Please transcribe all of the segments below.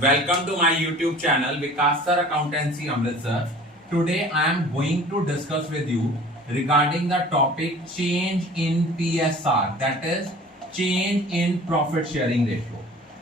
Welcome to my YouTube channel Vikas Sir Accountancy Amritsar. Today I am going to discuss with you regarding the topic change in PSR, that is change in profit sharing ratio.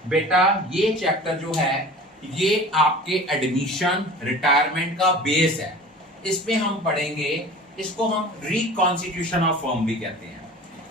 बेटा ये chapter जो है ये आपके admission retirement का base है. इसमें हम पढ़ेंगे, इसको हम रिकॉन्स्टिट्यूशन ऑफ फर्म भी कहते हैं.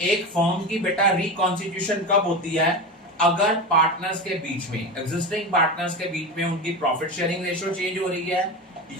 एक फर्म की बेटा रिकॉन्स्टिट्यूशन कब होती है? अगर पार्टनर्स के बीच में, एग्जिस्टिंग पार्टनर्स के बीच में उनकी प्रॉफिट शेयरिंग रेशियो चेंज हो रही है,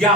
या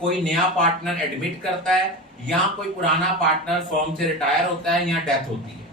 कोई नया पार्टनर एडमिट करता है, या कोई पुराना पार्टनर फर्म से रिटायर होता है, या डेथ होती है.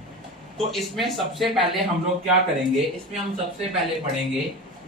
तो इसमें सबसे पहले हम लोग क्या करेंगे, इसमें हम सबसे पहले पढ़ेंगे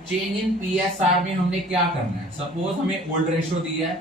चेंज इन पीएसआर में हमने क्या करना है. सपोज हमें ओल्ड रेशियो दी है,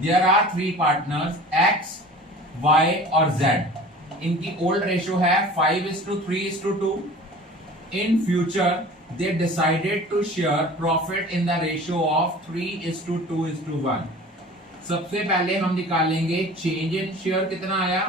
there are three partners X, Y और जेड. इनकी ओल्ड रेशियो है 5:3:2. In future, they decided to share profit in the ratio of 3:2:1. सबसे पहले हम निकालेंगे चेंज इन शेयर कितना आया,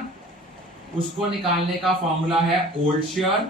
उसको निकालने का फॉर्मूला है old share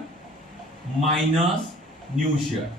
minus new share.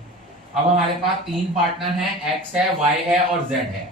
अब हमारे पास तीन पार्टनर हैं, एक्स है, वाई है और जेड है.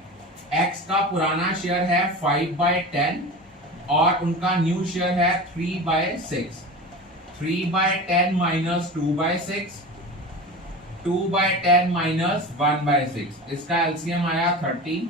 एक्स का पुराना शेयर है 5/10 और उनका न्यू शेयर है 3/6. 3/10 minus 2/6, 2/10 minus 1/6. इसका एलसीएम आया 30.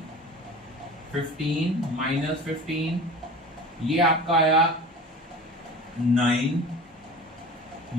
15 minus 15, ये आपका आया 9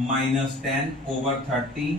minus 10 over 30.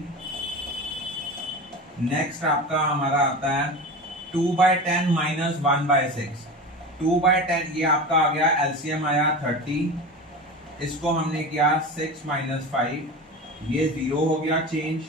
नेक्स्ट आपका हमारा आता है 2/10 minus 1/6. 2/10 ये आपका आ गया, एलसीएम आया 30. इसको हमने किया 6 minus 5, ये 0 हो गया चेंज.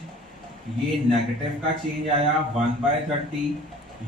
ये नेगेटिव का चेंज आया 1/30,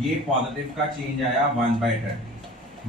ये पॉजिटिव का चेंज आया 1/30.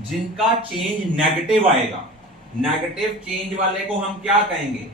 जिनका चेंज नेगेटिव आएगा, नेगेटिव चेंज वाले को हम क्या कहेंगे?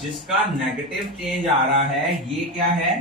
जिसका नेगेटिव चेंज आ रहा है ये क्या है?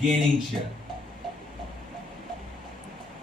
Gaining share.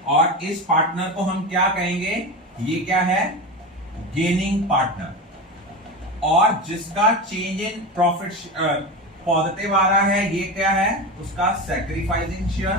और इस पार्टनर को हम क्या कहेंगे? ये क्या है? Gaining partner. और जिसका चेंज इन प्रॉफिट पॉजिटिव आ रहा है ये क्या है? उसका सैक्रिफाइसिंग शेयर.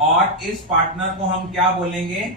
और इस पार्टनर को हम क्या बोलेंगे?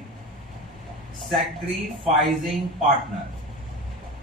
Sacrificing partner.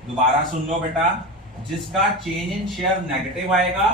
दोबारा सुन लो बेटा, जिसका चेंज इन शेयर नेगेटिव आएगा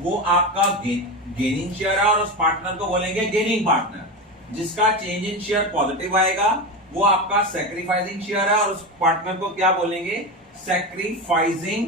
वो आपका गेनिंग शेयर है और उस पार्टनर को बोलेंगे गेनिंग पार्टनर. जिसका चेंज इन शेयर पॉजिटिव आएगा वो आपका सैक्रिफाइसिंग शेयर है और उस पार्टनर को क्या बोलेंगे? Sacrificing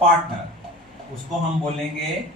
partner. उसको हम बोलेंगे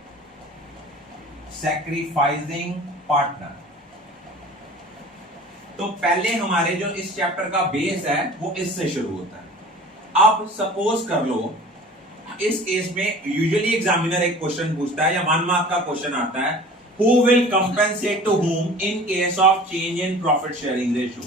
सैक्रिफाइसिंग पार्टनर. तो पहले हमारे जो इस चैप्टर का बेस है वो इससे शुरू होता है. अब सपोज कर लो, इस केस में यूजुअली एग्जामिनर एक क्वेश्चन पूछता है या 1 मार्क का क्वेश्चन आता है, who will compensate to whom in case of change in profit sharing ratio.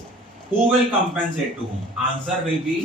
Who will compensate to whom? Answer will be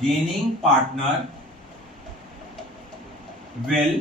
gaining partner will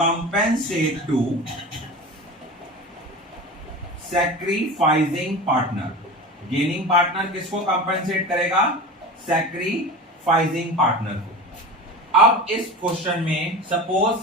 compensate to sacrificing partner. Gaining partner किसको compensate करेगा? sacrificing partner को. अब इस question में suppose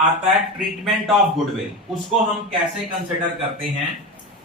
आता है treatment of goodwill. उसको हम कैसे कंसिडर करते हैं?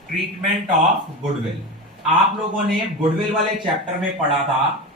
ट्रीटमेंट ऑफ गुडविल आप लोगों ने गुडविल वाले चैप्टर में पढ़ा था.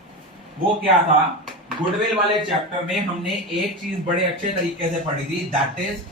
वो क्या था? गुडविल वाले चैप्टर में हमने एक चीज बड़े अच्छे तरीके से पढ़ी थी, that is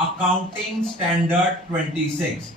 accounting standard 26.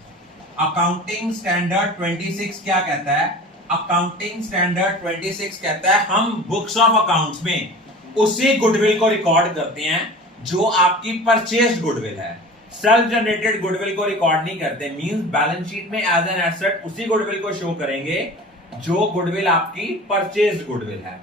Accounting standard 26 क्या कहता है? अकाउंटिंग स्टैंडर्ड 26 कहता है हम बुक्स ऑफ अकाउंट्स में उसी गुडविल को रिकॉर्ड करते हैं जो आपकी परचेज गुडविल है. सेल्फ जनरेटेड गुडविल को रिकॉर्ड नहीं करते. मींस बैलेंस शीट में एज एन एसेट उसी गुडविल को शो करेंगे जो गुडविल आपकी परचेज गुडविल है.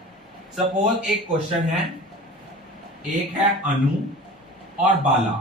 सपोज एक क्वेश्चन है, एक है अनु और बाला,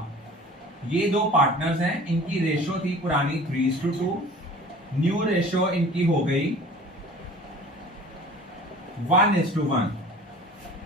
ये दो पार्टनर्स हैं. इनकी रेशियो थी पुरानी 3:2. न्यू रेशियो इनकी हो गई 1:1.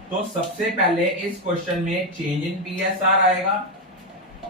तो सबसे पहले इस क्वेश्चन में चेंज इन पीएसआर आएगा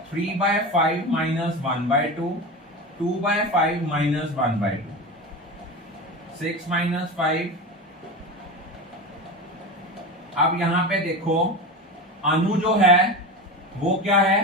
3/5 minus 1/2, 2/5 minus 1/2, 6 minus 5. अब यहां पे देखो, अनु जो है वो क्या है?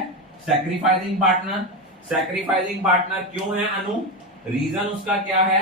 Sacrificing partner. सैक्रिफाइसिंग पार्टनर क्यों है अनु? रीजन उसका क्या है?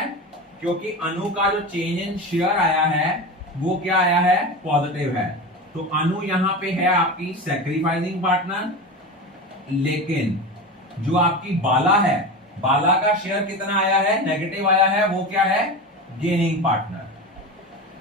क्योंकि अनु का जो चेंज इन शेयर आया है वो क्या आया है? पॉजिटिव है। तो अनु यहां पे है आपकी सैक्रिफाइसिंग पार्टनर, लेकिन जो आपकी बाला है, बाला का शेयर कितना आया है? नेगेटिव आया है। वो क्या है? Gaining partner.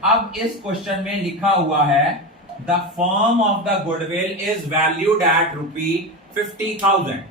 अब इस क्वेश्चन में लिखा हुआ है the firm of the goodwill is valued at ₹50,000।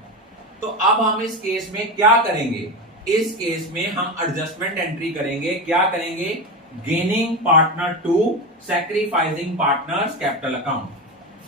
तो अब हम इस केस में क्या करेंगे? इस केस में हम एडजस्टमेंट एंट्री करेंगे। क्या करेंगे? Gaining partner to sacrificing partners capital account.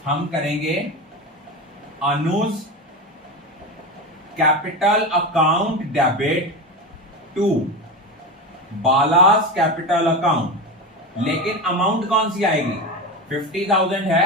हम करेंगे Anuj capital account debit to Balas capital account, लेकिन अमाउंट कौन सी आएगी? 50,000 है।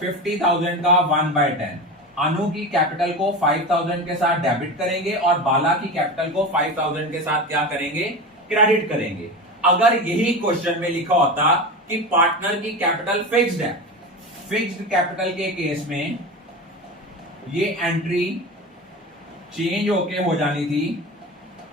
50,000 का 1/10 अनु की कैपिटल को 5,000 के साथ डेबिट करेंगे और बाला की कैपिटल को 5,000 के साथ क्या करेंगे? क्रेडिट करेंगे। अगर यही क्वेश्चन में लिखा होता कि पार्टनर की कैपिटल फिक्स्ड है, फिक्स्ड कैपिटल के केस में ये एंट्री चेंज होके हो जानी थी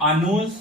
Anuj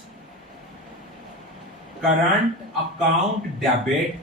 current account debit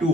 to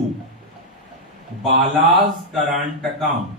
Balaj current account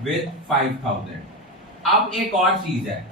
with 5,000। अब एक और चीज है,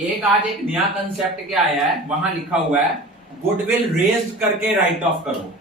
एक आज एक नया कंसेप्ट क्या आया है, वहां लिखा हुआ है गुडविल रेज्ड करके राइट ऑफ करो।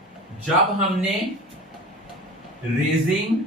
जब हमने रेजिंग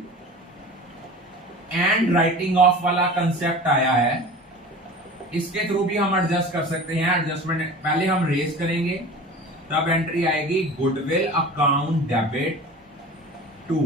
एंड राइटिंग ऑफ वाला कंसेप्ट आया है, इसके थ्रू भी हम एडजस्ट कर सकते हैं। एडजस्टमेंट पहले हम रेज करेंगे, तब एंट्री आएगी goodwill account debit to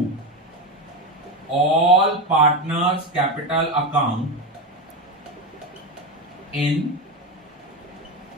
all partners capital account in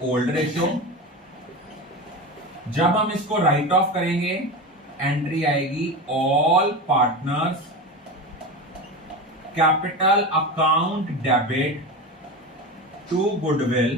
old ratio. जब हम इसको राइट ऑफ करेंगे, एंट्री आएगी all partners capital account debit to goodwill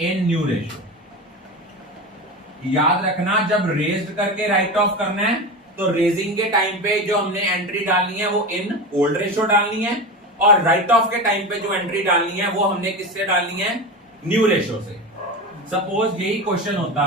in new ratio. याद रखना, जब रेज्ड करके राइट ऑफ करना है तो रेजिंग के टाइम पे जो हमने एंट्री डालनी है वो इन ओल्ड रेशियो डालनी है, और राइट ऑफ के टाइम पे जो एंट्री डालनी है वो हमने किससे डालनी है? न्यू रेशियो से। सपोज यही क्वेश्चन होता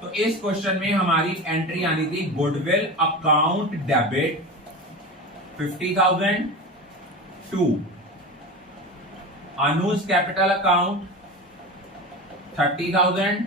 तो इस क्वेश्चन में हमारी एंट्री आनी थी goodwill account debit 50,000 to Anuj capital account 30,000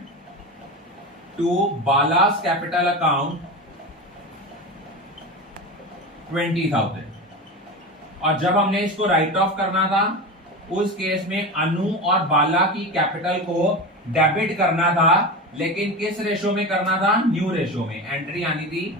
to Balas capital account 20,000। और जब हमने इसको राइट ऑफ करना था उस केस में अनु और बाला की कैपिटल को डेबिट करना था, लेकिन किस रेशो में करना था? न्यू रेशो में। एंट्री आनी थी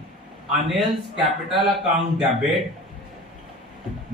Anil's capital account debit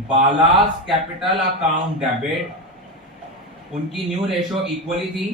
बालास capital account debit. उनकी न्यू रेशो इक्वली थी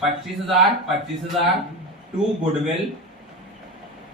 25,000 टू गुडविल।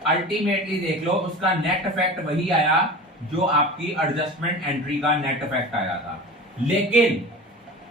अल्टीमेटली देख लो उसका नेट इफेक्ट वही आया जो आपकी एडजस्टमेंट एंट्री का नेट इफेक्ट आया था। लेकिन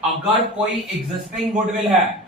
अगर कोई एग्जिस्टिंग गुडविल है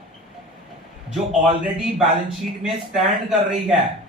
जो ऑलरेडी बैलेंस शीट में स्टैंड कर रही है,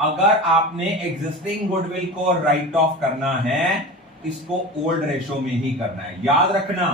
अगर आपने एग्जिस्टिंग गुडविल को राइट ऑफ करना है, इसको ओल्ड रेशो में ही करना है। याद रखना,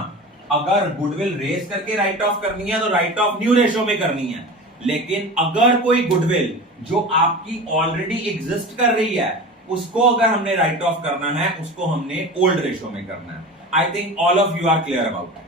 अगर गुडविल रेज करके राइट ऑफ करनी है तो राइट ऑफ न्यू रेशो में करनी है, लेकिन अगर कोई गुडविल जो आपकी ऑलरेडी एग्जिस्ट कर रही है उसको अगर हमने राइट ऑफ करना है, उसको हमने ओल्ड रेशो में करना है। I think all of you are clear about it.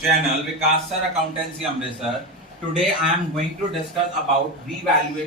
Channel Vikas sir accountancy Amritsar. Today I am going to discuss about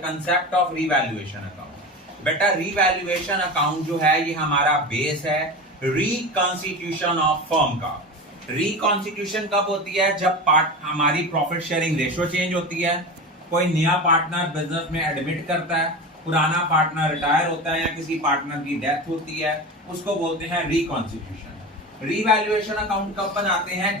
concept of revaluation account. बेटा, रीवैल्यूएशन अकाउंट जो है ये हमारा बेस है रिकॉन्स्टिट्यूशन ऑफ फर्म का। रिकॉन्स्टिट्यूशन कब होती है? जब हमारी प्रॉफिट शेयरिंग रेशो चेंज होती है, कोई नया पार्टनर बिजनेस में एडमिट करता है, पुराना पार्टनर रिटायर होता है या किसी पार्टनर की डेथ होती है, उसको बोलते हैं रिकॉन्स्टिट्यूशन। रीवैल्यूएशन अकाउंट कब बनाते हैं?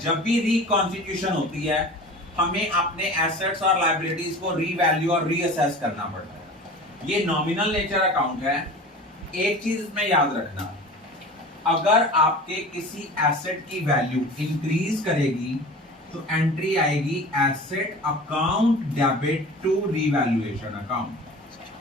जब भी रिकॉन्स्टिट्यूशन होती है हमें अपने एसेट्स और लायबिलिटीज को रीवैल्यू और रीअसेस करना पड़ता है। ये नॉमिनल नेचर अकाउंट है। एक चीज इसमें याद रखना, अगर आपके किसी एसेट की वैल्यू इंक्रीज करेगी तो एंट्री आएगी asset account debit to revaluation account.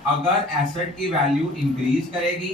अगर एसेट की वैल्यू इंक्रीज करेगी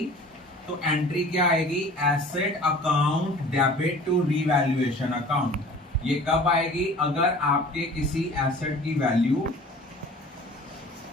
तो एंट्री क्या आएगी, asset account debit to revaluation account. ये कब आएगी, अगर आपके किसी एसेट की वैल्यू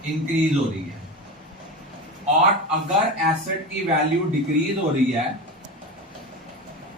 इंक्रीज हो रही है, और अगर एसेट की वैल्यू डिक्रीज हो रही है,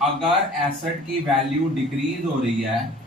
अगर एसेट की वैल्यू डिक्रीज हो रही है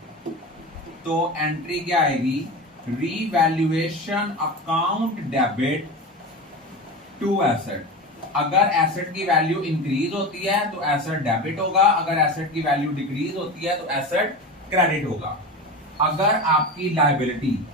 तो एंट्री क्या आएगी, revaluation account debit to asset. अगर एसेट की वैल्यू इंक्रीज होती है तो एसेट डेबिट होगा, अगर एसेट की वैल्यू डिक्रीज होती है तो एसेट क्रेडिट होगा। अगर आपकी liability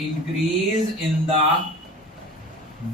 increase in the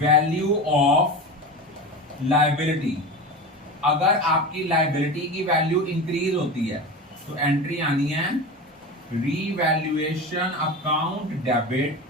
value of liability, अगर आपकी लायबिलिटी की वैल्यू इंक्रीज होती है तो एंट्री आनी है revaluation account debit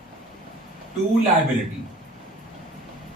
to liability,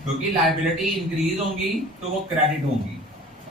क्योंकि लायबिलिटी इंक्रीज होंगी तो वो क्रेडिट होंगी।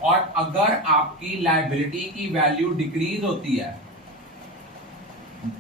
और अगर आपकी लायबिलिटी की वैल्यू डिक्रीज होती है,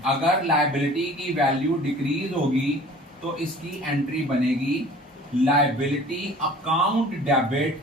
अगर लायबिलिटी की वैल्यू डिक्रीज होगी तो इसकी एंट्री बनेगी liability account debit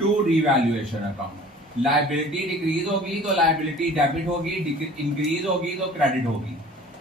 to revaluation account. Liability decrease होगी तो लायबिलिटी डेबिट होगी, इंक्रीज होगी तो क्रेडिट होगी।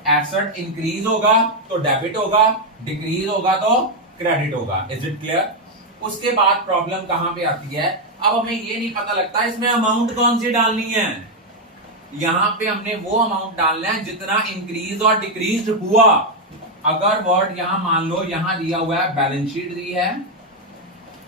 एसेट इंक्रीज होगा तो डेबिट होगा, डिक्रीज होगा तो क्रेडिट होगा। Is it clear? उसके बाद प्रॉब्लम कहां पे आती है, अब हमें ये नहीं पता लगता इसमें अमाउंट कौन सी डालनी है। यहां पे हमने वो अमाउंट डालना है जितना इंक्रीज और डिक्रीज हुआ। अगर वर्ड यहां मान लो यहां दिया हुआ है, बैलेंस शीट दी है,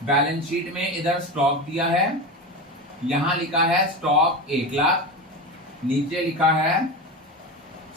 बैलेंस शीट में इधर स्टॉक दिया है, यहां लिखा है स्टॉक 1 लाख, नीचे लिखा है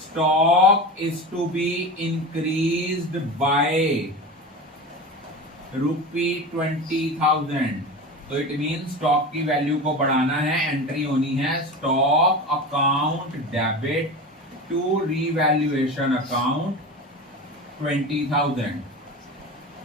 stock is to be increased by ₹20,000, तो इट मीन स्टॉक की वैल्यू को बढ़ाना है। एंट्री होनी है stock account debit to revaluation account 20,000।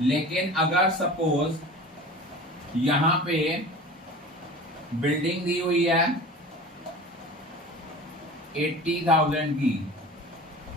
लेकिन अगर सपोज यहां पे बिल्डिंग दी हुई है 80,000 की,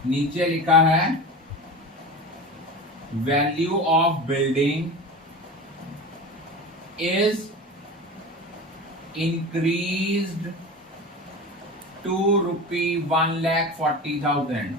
नीचे लिखा है value of building is increased to ₹1,40,000।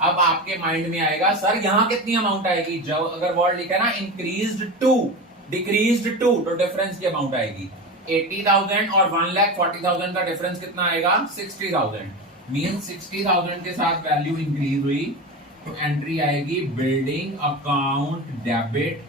अब आपके माइंड में आएगा सर यहां कितनी अमाउंट आएगी, जब अगर वर्ड लिखा है ना इंक्रीज्ड टू डिक्रीज्ड टू तो डिफरेंस की अमाउंट आएगी 80,000 और 1,40,000 का डिफरेंस कितना आएगा 60,000। मीन 60,000 के साथ वैल्यू इंक्रीज हुई तो एंट्री आएगी building account debit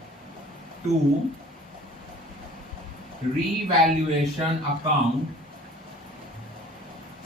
to revaluation account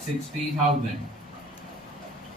60,000।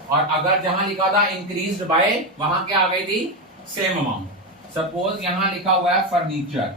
और अगर जहां लिखा था इंक्रीज्ड बाय, वहां क्या आ गई थी सेम अमाउंट। सपोज यहां लिखा हुआ है फर्नीचर,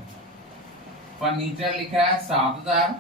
फर्नीचर लिखा है 7,000,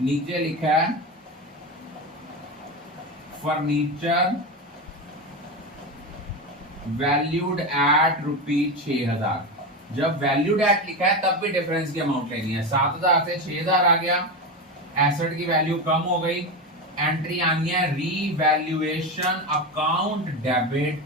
नीचे लिखा है फर्नीचर वैल्यूड एट ₹6,000। जब वैल्यूड एट लिखा है तब भी डिफरेंस की अमाउंट लेनी है। 7,000 से 6,000 आ गया, एसेट की वैल्यू कम हो गई, एंट्री आनी है revaluation account debit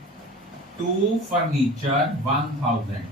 to furniture 1,000।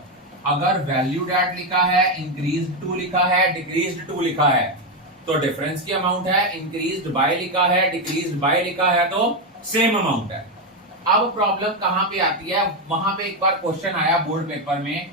अगर वैल्यूड एट लिखा है, इंक्रीज टू लिखा है, डिक्रीज टू लिखा है तो डिफरेंस की अमाउंट है, इंक्रीज्ड बाय लिखा है, डिक्रीज्ड बाय लिखा है तो सेम अमाउंट है। अब प्रॉब्लम कहां पे आती है, वहां पे एक बार क्वेश्चन आया बोर्ड पेपर में,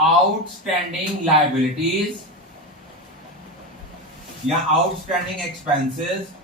आउटस्टैंडिंग लायबिलिटीज या outstanding expenses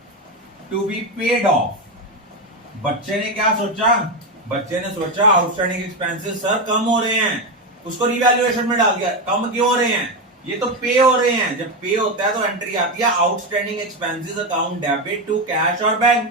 to be paid off. बच्चे ने क्या सोचा, बच्चे ने सोचा आउटस्टैंडिंग एक्सपेंसेस सर कम हो रहे हैं, उसको रिवैल्यूएशन में डाल दिया। कम क्यों हो रहे हैं, ये तो पे हो रहे हैं। जब पे होता है तो एंट्री आती है outstanding expenses account debit to cash और बैंक।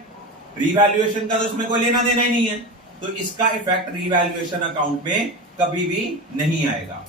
रिवैल्यूएशन का तो उसमें कोई लेना देना ही नहीं है, तो इसका इफेक्ट रिवैल्यूएशन अकाउंट में कभी भी नहीं आएगा।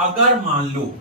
अगर मान लो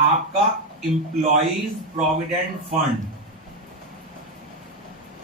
आपका इंप्लॉइज प्रोविडेंट फंड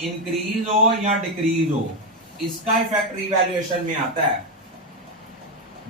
इंक्रीज हो या डिक्रीज हो, इसका इफेक्ट रिवैल्यूएशन में आता है।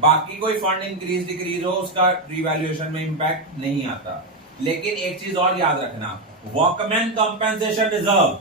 बाकी कोई फंड इंक्रीज डिक्रीज हो उसका रिवैल्यूएशन में इंपैक्ट नहीं आता। लेकिन एक चीज और याद रखना, वर्कमैन कंपेंसेशन रिजर्व,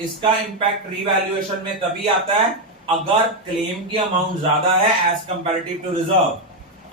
इसका इंपैक्ट रिवैल्यूएशन में तभी आता है अगर क्लेम की अमाउंट ज्यादा है एज कंपैरेटिव टू रिजर्व।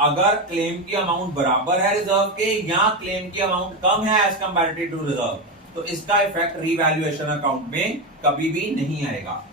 अगर क्लेम की अमाउंट बराबर है रिजर्व के या क्लेम की अमाउंट कम है एज कंपैरेटिव टू रिजर्व, तो इसका इफेक्ट रीवैल्यूएशन अकाउंट में कभी भी नहीं आएगा।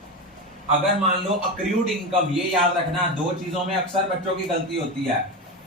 अगर मान लो अक्रूड इनकम, ये याद रखना, दो चीजों में अक्सर बच्चों की गलती होती है।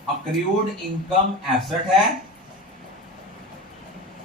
अक्रूड इनकम एसेट है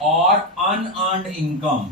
और अनअर्न्ड इनकम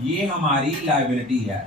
ये हमारी लायबिलिटी है।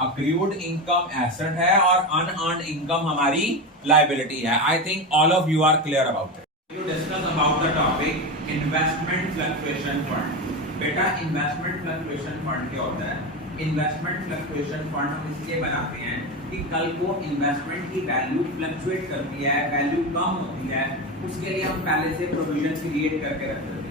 अक्रूड इनकम एसेट है और अनअर्न्ड इनकम हमारी लायबिलिटी है। I think all of you are clear about it. You discuss about the topic investment fluctuation fund. बेटा इन्वेस्टमेंट फ्लक्चुएशन फंड क्या होता है? इन्वेस्टमेंट फ्लक्चुएशन फंड हम इसलिए बनाते हैं कि कल को इन्वेस्टमेंट की वैल्यू फ्लक्चुएट करती है, वैल्यू कम होती है, उसके लिए हम पहले से प्रोविजन क्रिएट करके रख देते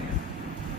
हैं।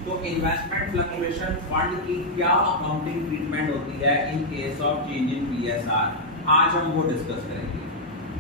तो इन्वेस्टमेंट फ्लक्चुएशन फंड की क्या अकाउंटिंग ट्रीटमेंट होती है इन case of change in PSR, आज हम वो डिस्कस करेंगे।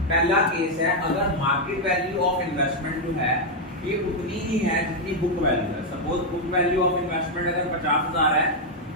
पहला केस है, अगर मार्केट वैल्यू ऑफ इन्वेस्टमेंट जो है ये उतनी ही है जितनी बुक वैल्यू है। Suppose book value of investment अगर 50,000 है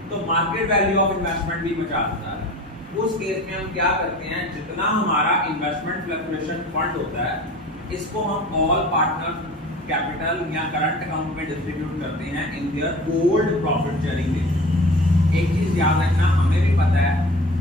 तो मार्केट वैल्यू ऑफ इन्वेस्टमेंट भी 50,000 है। उस केस में हम क्या करते हैं, जितना हमारा इन्वेस्टमेंट फ्लक्चुएशन फंड होता है इसको हम ऑल पार्टनर कैपिटल या करंट अकाउंट में डिस्ट्रीब्यूट करते हैं इन their old profit sharing ratio. एक चीज याद रखना, हमें भी पता है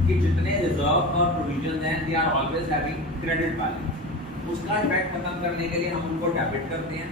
कि जितने रिजर्व और प्रोविजन हैं they are always having credit value. उसका इफेक्ट खत्म करने के लिए हम उनको डेबिट करते हैं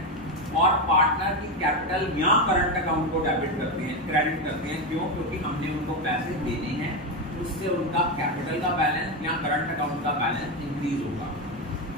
और पार्टनर की कैपिटल या करंट अकाउंट को डेबिट करते हैं, क्रेडिट करते हैं। क्यों? क्योंकि हमने उनको पैसे देने हैं, उससे उनका कैपिटल का बैलेंस या करंट अकाउंट का बैलेंस इंक्रीज होगा।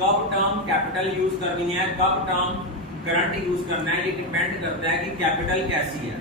कब टर्म कैपिटल यूज करनी है, कब टर्म करंट यूज करना है, ये डिपेंड करता है कि कैपिटल कैसी है।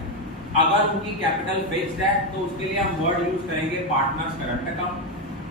अगर उनकी कैपिटल फिक्स्ड है तो उसके लिए हम वर्ड यूज करेंगे पार्टनर्स करंट अकाउंट।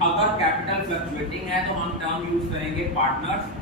अगर कैपिटल फ्लक्चुएटिंग है तो हम टर्म यूज करेंगे पार्टनर्स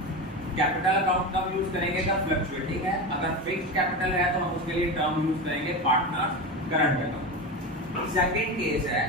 कैपिटल अकाउंट। कब यूज करेंगे? जब फ्लक्चुएटिंग है। अगर फिक्स्ड कैपिटल है तो हम उसके लिए टर्म यूज करेंगे partners current account. Second case है,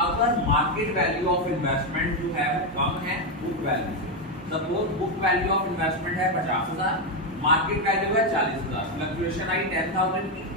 अगर मार्केट वैल्यू ऑफ इन्वेस्टमेंट जो है वो कम है बुक वैल्यू से। Suppose book value of investment है 50,000, मार्केट वैल्यू है 40,000, फ्लक्चुएशन आई 10,000 की।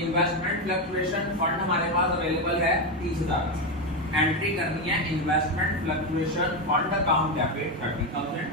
इन्वेस्टमेंट फ्लक्चुएशन फंड हमारे पास अवेलेबल है 30,000। एंट्री करनी है investment fluctuation fund account debit 30,000।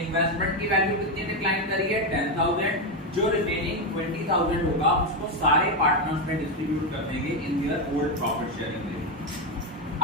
Investment की वैल्यू कितनी डिक्लाइन करी है? 10,000। जो रिमेनिंग 20,000 होगा उसको सारे पार्टनर्स में डिस्ट्रीब्यूट कर देंगे इन their old profit sharing ratio.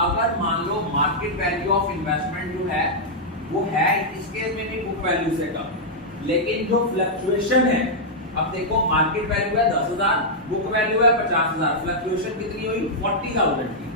अगर मान लो मार्केट वैल्यू ऑफ इन्वेस्टमेंट जो है वो है इस केस में भी बुक वैल्यू से कम, लेकिन जो फ्लक्चुएशन है, अब देखो मार्केट वैल्यू है 10,000, बुक वैल्यू है 50,000, फ्लक्चुएशन कितनी हुई? 40,000 की।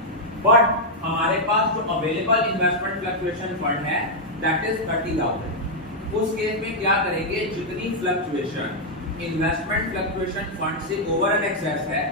बट हमारे पास जो अवेलेबल इन्वेस्टमेंट फ्लक्चुएशन फंड है दैट इज 30,000। उस केस में क्या करेंगे, जितनी फ्लक्चुएशन इन्वेस्टमेंट फ्लक्चुएशन फंड से ओवर एंड एक्सेस है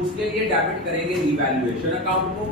उसके लिए डेबिट करेंगे रीवैल्यूएशन अकाउंट को।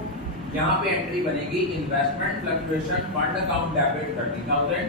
यहाँ पे एंट्री बनेगी investment fluctuation fund account debit 30,000,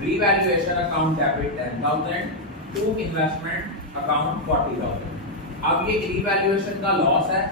revaluation account debit 10,000 to investment account 40,000। अब ये रीवैल्यूएशन का लॉस है,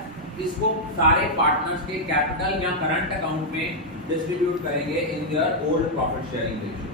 इसको सारे पार्टनर्स के कैपिटल या करंट अकाउंट में डिस्ट्रीब्यूट करेंगे इन their old profit sharing ratio.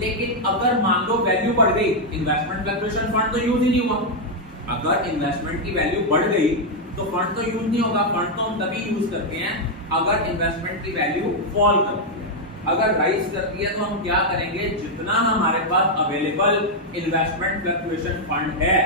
लेकिन अगर मान लो वैल्यू बढ़ गई, इन्वेस्टमेंट फ्लक्चुएशन फंड तो यूज ही नहीं हुआ। अगर इन्वेस्टमेंट की वैल्यू बढ़ गई तो फंड तो यूज नहीं होगा। फंड तो हम तभी यूज करते हैं अगर इन्वेस्टमेंट की वैल्यू फॉल करती है। अगर राइज करती है तो हम क्या करेंगे, जितना हमारे पास अवेलेबल इन्वेस्टमेंट फ्लक्चुएशन फंड है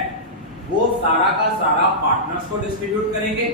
वो सारा का सारा पार्टनर्स को डिस्ट्रीब्यूट करेंगे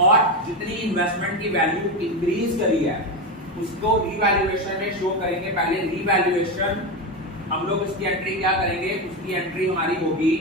और जितनी इन्वेस्टमेंट की वैल्यू इंक्रीज करी है उसको रीवैल्यूएशन में शो करेंगे। पहले रीवैल्यूएशन हम लोग इसकी एंट्री क्या करेंगे, उसकी एंट्री हमारी होगी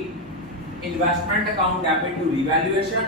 investment account debit to revaluation,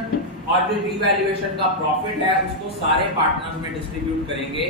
और जो रीवैल्यूएशन का प्रॉफिट है उसको सारे पार्टनर्स में डिस्ट्रीब्यूट करेंगे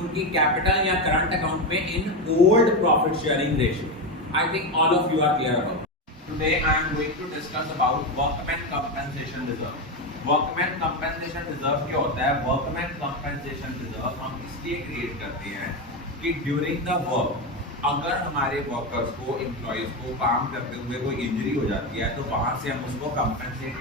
उनकी कैपिटल या करंट अकाउंट में in old profit sharing ratio. I think all of you are clear about. Today I am going to discuss about workman compensation reserve. Workman compensation reserve क्या होता है? Workman compensation reserve हम इसलिए create करते हैं कि during the work अगर हमारे वर्कर्स को, एम्प्लॉइज को काम करते हुए कोई इंजरी हो जाती है तो वहां से हम उसको कंपनसेट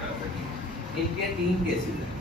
कर सकें। इनके तीन केसेस हैं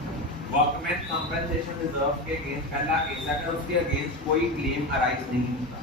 वर्कमैन कंपनसेशन रिजर्व के अगेंस्ट। पहला केस है अगर उसके अगेंस्ट कोई क्लेम अराइज नहीं होता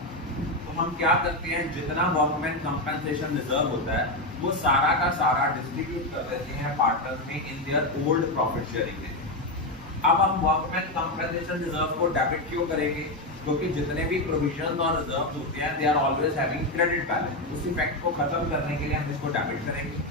तो हम क्या करते हैं, जितना वर्कमैन कंपनसेशन रिजर्व होता है वो सारा का सारा डिस्ट्रीब्यूट कर देते हैं पार्टनर्स में in their old profit sharing ratio. अब हम वर्कमैन कंपनसेशन रिजर्व को डेबिट क्यों करेंगे? क्योंकि जितने भी प्रोविजन और रिजर्व होते हैं they are always having credit balance. उस इफेक्ट को खत्म करने के लिए हम इसको डेबिट करेंगे।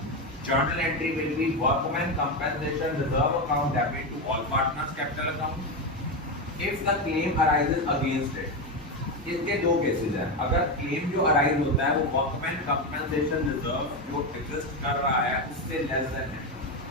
Journal entry will be workman compensation reserve account debit to all partners capital account if the claim arises against it. इसके दो केसेस हैं। अगर क्लेम जो अराइज होता है वो वर्कमैन कंपनसेशन रिजर्व जो एग्जिस्ट कर रहा है उससे लेस देन है।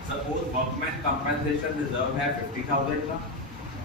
सपोज वर्कमैन कंपनसेशन रिजर्व है 50,000 का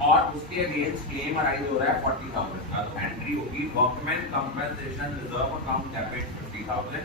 और उसके अगेंस्ट क्लेम अराइज हो रहा है 40,000 का, तो एंट्री होगी workman compensation reserve account debit 50,000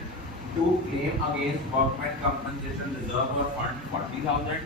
to claim against workman compensation reserve और फंड 40,000।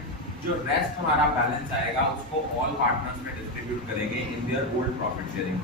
जो रेस्ट हमारा बैलेंस आएगा उसको ऑल पार्टनर्स में डिस्ट्रीब्यूट करेंगे इन their old profit sharing.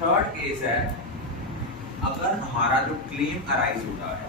Third case है अगर हमारा जो क्लेम अराइज होता है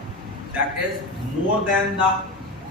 that is more than the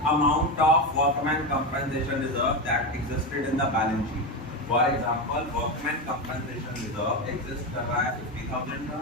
amount of workman compensation reserve that existed in the balance sheet. For example, workman compensation reserve exist कर रहा है 50,000 का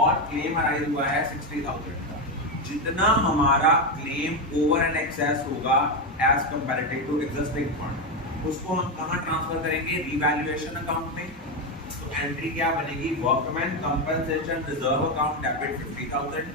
और claim arise हुआ है 60,000 का। जितना हमारा claim over and excess होगा as comparative to existing fund उसको हम कहाँ ट्रांसफर करेंगे? revaluation account में। तो एंट्री क्या बनेगी? workman compensation reserve account debit 50,000,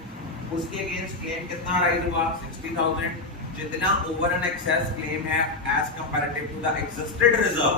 उसके अगेंस्ट क्लेम कितना अराइज हुआ? 60,000। जितना ओवर एंड एक्सेस क्लेम है as comparative to the existed reserve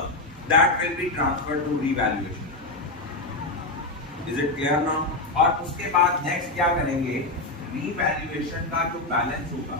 that will be transferred to revaluation. Is it clear now? और उसके बाद नेक्स्ट क्या करेंगे? रीवैल्यूएशन का जो बैलेंस होगा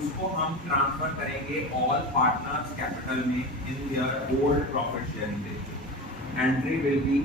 उसको हम ट्रांसफर करेंगे ऑल पार्टनर्स कैपिटल में in their old profit sharing ratio. Entry will be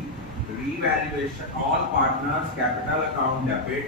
revaluation all partners capital account debit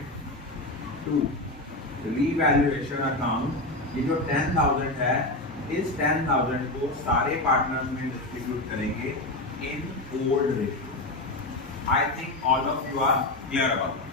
to revaluation account. ये जो 10,000 है इस 10,000 को सारे पार्टनर्स में डिस्ट्रीब्यूट करेंगे in old ratio. I think all of you are clear about it.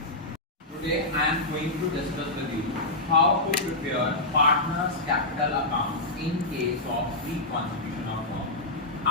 Today I am going to discuss with you how to prepare partners capital account in case of reconstitution of firm.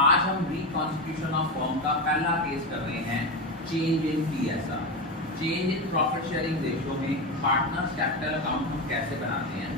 आज हम reconstitution of firm का पहला case कर रहे हैं, change in PSR, change in profit sharing ratio में partners capital account हम कैसे बनाते हैं।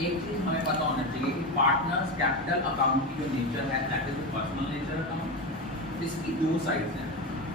एक चीज हमें पता होना चाहिए कि पार्टनर्स कैपिटल अकाउंट की जो नेचर है that is personal nature account. इसकी दो साइड्स हैं,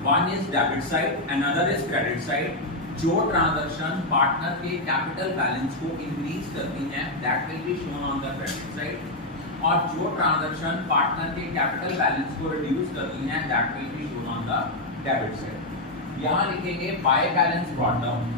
one is debit side and other is credit side. जो ट्रांजैक्शन पार्टनर के कैपिटल बैलेंस को इंक्रीज करती हैं that will be shown on the credit side और जो ट्रांजैक्शन पार्टनर के कैपिटल बैलेंस को रिड्यूस करती हैं that will be shown on the debit side. यहाँ लिखेंगे by balance brought down.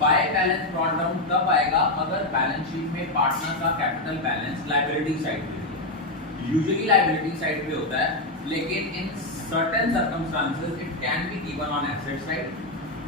By balance brought down तब आएगा अगर बैलेंस शीट में पार्टनर का कैपिटल बैलेंस लायबिलिटी साइड पे है। यूजुअली लायबिलिटी साइड पे होता है, लेकिन in certain circumstances it can be given on asset side.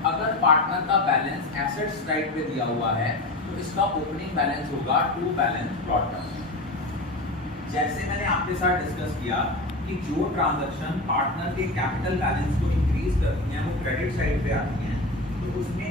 अगर पार्टनर का बैलेंस एसेट साइड पे दिया हुआ है तो इसका ओपनिंग बैलेंस होगा टू बैलेंस ब्रॉट डाउन। जैसे मैंने आपके साथ डिस्कस किया कि जो ट्रांजैक्शन पार्टनर के कैपिटल बैलेंस को इंक्रीज करती हैं वो क्रेडिट साइड पे आती हैं, तो उसमें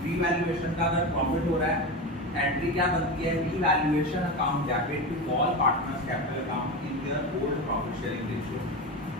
रीवैल्यूएशन का अगर प्रॉफिट हो रहा है एंट्री क्या बनती है? Revaluation account debit to all partners capital account in their old profit sharing ratio.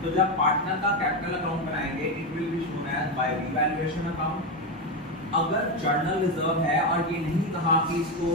तो जब पार्टनर का कैपिटल अकाउंट बनाएंगे it will be shown as by revaluation account. अगर जर्नल रिजर्व है और ये नहीं कहा कि इसको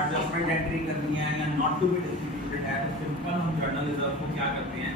एडजस्टमेंट एंट्री करनी है या नॉट टू बी डिस्ट्रीब्यूटेड है, तो सिंपल हम जर्नल रिजर्व को क्या करते हैं?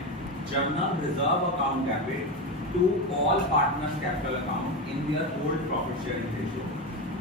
Journal reserve account debit to all partners capital account in their old profit sharing ratio।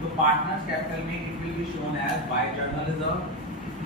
तो partners capital में it will be shown as by journal reserve।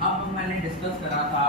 अब मैंने डिस्कस करा था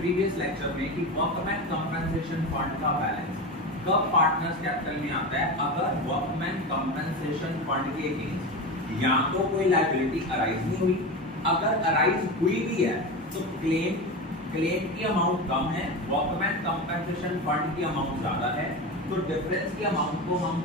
प्रीवियस लेक्चर में कि वर्कमैन कंपनसेशन फंड का balance कब पार्टनर्स कैपिटल में आता है? अगर वर्कमैन कंपनसेशन फंड के अगेंस्ट या तो कोई लायबिलिटी अराइज नहीं हुई, अगर अराइज हुई भी है तो क्लेम की अमाउंट कम है, वर्कमैन कंपनसेशन फंड की अमाउंट ज्यादा है, तो डिफरेंस की अमाउंट को हम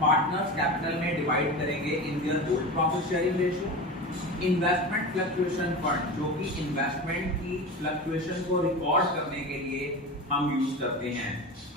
पार्टनर्स कैपिटल में डिवाइड करेंगे इन their old profit sharing ratio. Investment fluctuation fund जो कि इन्वेस्टमेंट की फ्लक्चुएशन को रिकॉर्ड करने के लिए हम यूज करते हैं।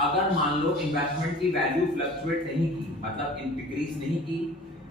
अगर मान लो इन्वेस्टमेंट की वैल्यू फ्लक्चुएट नहीं की, मतलब इंक्रीज नहीं की,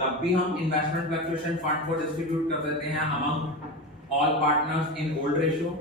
तब भी हम इन्वेस्टमेंट फ्लक्चुएशन फंड को डिस्ट्रीब्यूट कर देते हैं among all partners in old ratio.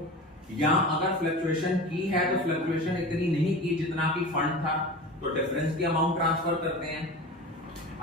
या अगर फ्लक्चुएशन की है तो फ्लक्चुएशन इतनी नहीं की जितना कि फंड था, तो डिफरेंस की अमाउंट ट्रांसफर करते हैं।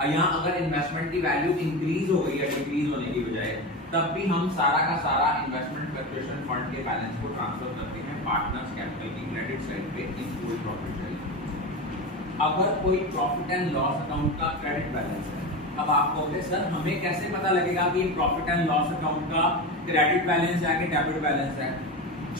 या अगर इन्वेस्टमेंट की वैल्यू इंक्रीज हो गई है डिक्रीज होने की बजाय, तब भी हम सारा का सारा इन्वेस्टमेंट फ्लक्चुएशन फंड के बैलेंस को ट्रांसफर करते हैं पार्टनर्स कैपिटल की क्रेडिट साइड पे इन फुल प्रॉफिट शेयरिंग। अगर कोई प्रॉफिट एंड लॉस अकाउंट का क्रेडिट बैलेंस है, अब आप कहोगे सर हमें कैसे पता लगेगा कि प्रॉफिट एंड लॉस अकाउंट का क्रेडिट बैलेंस है कि डेबिट बैलेंस है?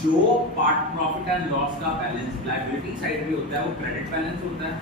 जो पार्ट प्रॉफिट एंड लॉस का बैलेंस लायबिलिटी साइड पे होता है वो क्रेडिट बैलेंस होता है।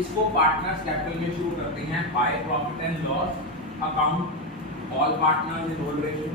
इसको पार्टनर्स कैपिटल में शुरू करते हैं by profit and loss account all partners in hold ratio.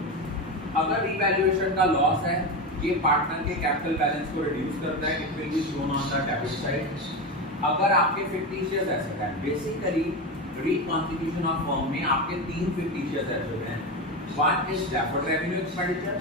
अगर रिवैल्यूएशन का लॉस है, ये पार्टनर के कैपिटल बैलेंस को रिड्यूस करता है, it will be shown on the debit side. अगर आपके फिक्टिशियस एसेट है, बेसिकली रिकॉन्स्टिट्यूशन ऑफ फर्म में आपके तीन फिक्टिशियस एसेट हैं। One is deferred revenue expenditure,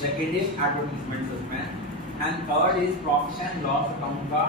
second is advertisement suspense and third is profit and loss account का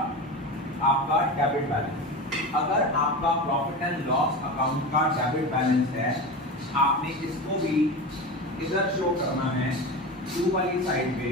आपका debit balance. अगर आपका प्रॉफिट एंड लॉस अकाउंट का डेबिट बैलेंस है, आपने इसको भी इधर शो करना है टू वाली साइड पे,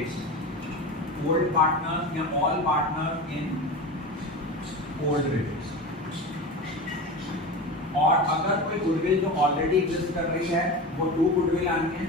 ओल्ड पार्टनर्स या all partners in old ratio. और अगर कोई गुडविल जो ऑलरेडी एग्जिस्ट कर रही है वो टू गुडविल आनी है,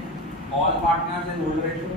all partners in old ratio.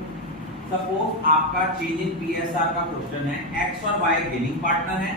Suppose आपका चेंज इन पीएसआर का क्वेश्चन है, एक्स और वाई गेनिंग पार्टनर है,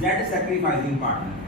जेड सैक्रिफाइसिंग पार्टनर है,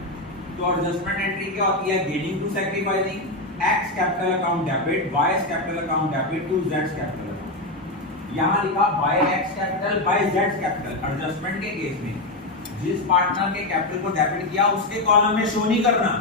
तो एडजस्टमेंट एंट्री क्या होती है? Gaining to sacrificing, X capital account debit, Y capital account debit to Z capital account. यहां लिखा by X capital by Z capital. Adjustment के केस में जिस पार्टनर के कैपिटल को डेबिट किया उसके कॉलम में शो नहीं करना,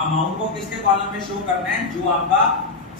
अमाउंट को किसके कॉलम में शो करना है? जो आपका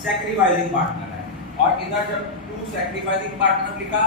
सैक्रिफाइसिंग पार्टनर है। और इधर जब टू सैक्रिफाइसिंग पार्टनर लिखा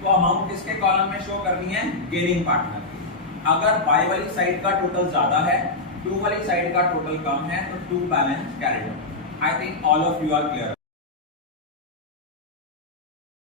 तो अमाउंट किसके कॉलम में शो करनी है? गेनिंग पार्टनर की। अगर बाय वाली साइड का टोटल ज्यादा है, टू वाली साइड का टोटल कम है, तो to balance carried out. I think all of you are clear.